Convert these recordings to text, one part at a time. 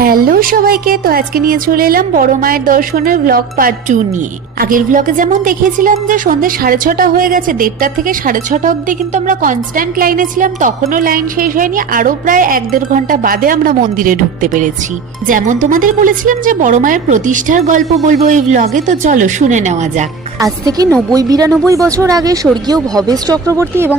Hello সবাইকে, তো আজকে নিয়ে চলে এলাম বড় মায়ের দর্শনের ব্লগ পার্ট 2 নিয়ে। আগের ব্লগে যেমন দেখেছিলাম যে সন্ধ্যে 6:30 হয়ে গেছে, 1:30 থেকে 6:30 অব্দি কিন্তু আমরা কনস্ট্যান্ট লাইনে ছিলাম, তখনও লাইন শেষ হয়নি। আরো প্রায় 1-1.5 ঘন্টা বাদে আমরা মন্দিরে ঢুকতে পেরেছি। যেমন তোমাদের বলেছিলাম যে বড় মায়ের প্রতিষ্ঠার গল্প বলবো এই ব্লগে, তো চলো শুনে নেওয়া যাক। আজ থেকে 90-92 বছর আগে স্বর্গীয় ভবেশ চক্রবর্তী এবং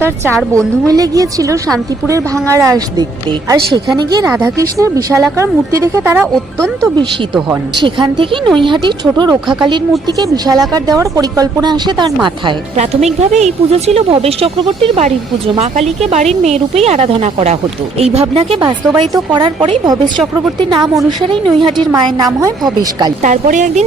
তার 4 বন্ধু মিলে গিয়েছিল শান্তিপুরের ভাঙা রাস দেখতে। আর সেখানে গিয়ে রাধাকৃষ্ণের বিশালাকার মূর্তি দেখে তারা অত্যন্ত বিস্মিত হন। সেখান থেকেই নৈহাটির ছোট রক্ষাকালীর মূর্তিকে বিশালাকার দেওয়ার পরিকল্পনা আসে তার মাথায়। প্রাথমিকভাবে এই পুজো ছিল ভবেশ চক্রবর্তীর বাড়ির পুজো, মা কালীকে বাড়ির মেয়ে রূপেই আরাধনা করা হতো। এই ভাবনাকে বাস্তবায়িত করার পরেই ভবেশ চক্রবর্তীর নাম অনুসারেই নৈহাটির মায়ের নাম হয় ভবেশ কালী। তারপরে একদিন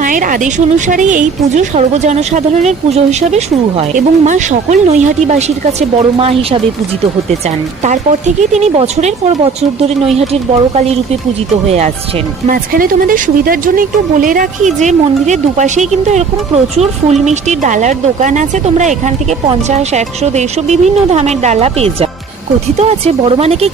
মায়ের আদেশ অনুসারেই এই পুজো সর্বজনসাধারণের পুজো হিসাবে শুরু হয় এবং মা সকল নৈহাটিবাসীর কাছে বড় মা হিসাবে পূজিত হতে চান। তারপর থেকেই তিনি বছরের পর বছর ধরে নৈহাটির বড় কালী রূপে পূজিত হয়ে আসছেন। মাঝখানে তোমাদের সুবিধার জন্য একটু বলে রাখি যে মন্দিরের দুপাশেই কিন্তু এরকম প্রচুর ফুল মিষ্টির ডালার দোকান আছে। তোমরা এখান থেকে 50, 100, 150 বিভিন্ন দামের ডালা পেয়ে যাও। কথিত আছে বড় মা নাকি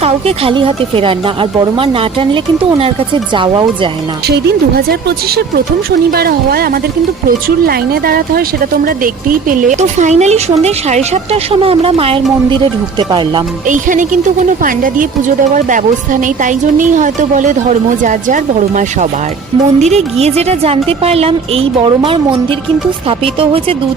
কাউকে খালি হাতে ফেরান না, আর বড় মা না টানলে কিন্তু ওনার কাছে যাওয়াও যায় না। সেই দিন 2025-এর প্রথম শনিবার হওয়ায় আমাদের কিন্তু প্রচুর লাইনে দাঁড়াতে হয়, সেটা তোমরা দেখতেই পেলে। তো ফাইনালি সন্ধ্যে 7:30টার সময় আমরা মায়ের মন্দিরে ঢুকতে পারলাম। এইখানে কিন্তু কোনো পান্ডা দিয়ে পুজো দেওয়ার ব্যবস্থা নেই, তাই জন্যই হয়তো বলে ধর্ম যার যার, বড় মা সবার। মন্দিরে গিয়ে যেটা জানতে পারলাম, এই বড় মার মন্দির কিন্তু স্থাপিত হয়েছে 2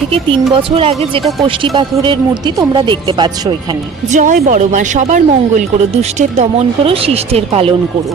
থেকে 3 বছর আগে, যেটা কোষ্ঠী পাথরের মূর্তি তোমরা দেখতে পাচ্ছ এখানে। জয় বড় মা, সবার মঙ্গল করো, দুষ্টের দমন করো, শিষ্টের পালন করো।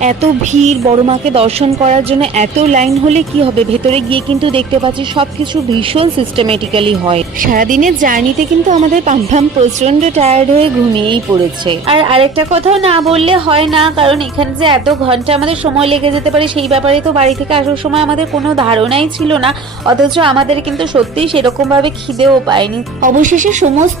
এত ভিড়, বড় মাকে দর্শন করার জন্য এত লাইন হলে কি হবে? ভেতরে গিয়ে কিন্তু দেখতে পাচ্ছি সবকিছু ভীষণ সিস্টেমেটিক্যালি হয়। সারাদিনের জার্নিতে কিন্তু আমাদের পাম্পাম প্রচন্ড টায়ার্ড হয়ে ঘুমিয়েই পড়েছে। আর আরেকটা কথাও না বললে হয় না, কারণ এখানে যে এত ঘন্টা আমাদের সময় লেগে যেতে পারে সেই ব্যাপারে তো বাড়ি থেকে আসার সময় আমাদের কোনো ধারণাই ছিল না, অথচ আমাদের কিন্তু সত্যিই সেরকম ভাবে খিদেও পায়নি। অবশেষে সমস্ত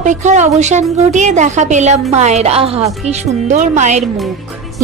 অপেক্ষার অবসান ঘটিয়ে দেখা পেলাম মায়ের। আহা, কি সুন্দর মায়ের মুখ।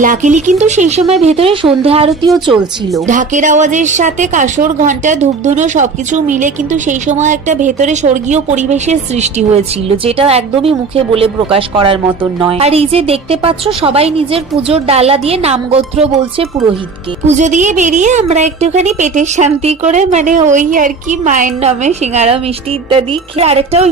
লাকিলি কিন্তু সেই সময় ভেতরে সন্ধ্যা আরতিও চলছিল। ঢাকের আওয়াজের সাথে কাসর, ঘন্টা, ধূপধুনো সবকিছু মিলে কিন্তু সেই সময় একটা ভেতরে স্বর্গীয় পরিবেশের সৃষ্টি হয়েছিল, যেটা একদমই মুখে বলে প্রকাশ করার মতন নয়। আর এই যে দেখতে পাচ্ছ, সবাই নিজের পুজোর ডালা দিয়ে নামগোত্র বলছে পুরোহিতকে। পুজো দিয়ে বেরিয়ে আমরা একটুখানি পেটের শান্তি করে, মানে ওই আর কি, মায়ের নামে সিঙ্গারা, মিষ্টি ইত্যাদি খেয়ে। আরেকটাও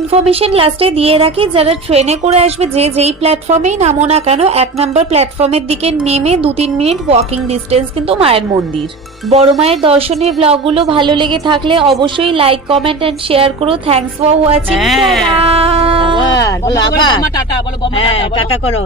ইনফরমেশন লাস্টে দিয়ে রাখি, যারা ট্রেনে করে আসবে, যে যেই প্ল্যাটফর্মেই নামো না কেন, 1 নম্বর প্ল্যাটফর্মের দিকে নেমে 2-3 মিনিট ওয়াকিং ডিস্টেন্স কিন্তু মায়ের মন্দির। বড় মায়ের দর্শনের ব্লগগুলো ভালো লেগে থাকলে অবশ্যই লাইক, কমেন্ট এন্ড শেয়ার করো। Thanks for watching. টাটা করো।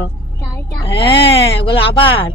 হ্যাঁ, বলো আবার।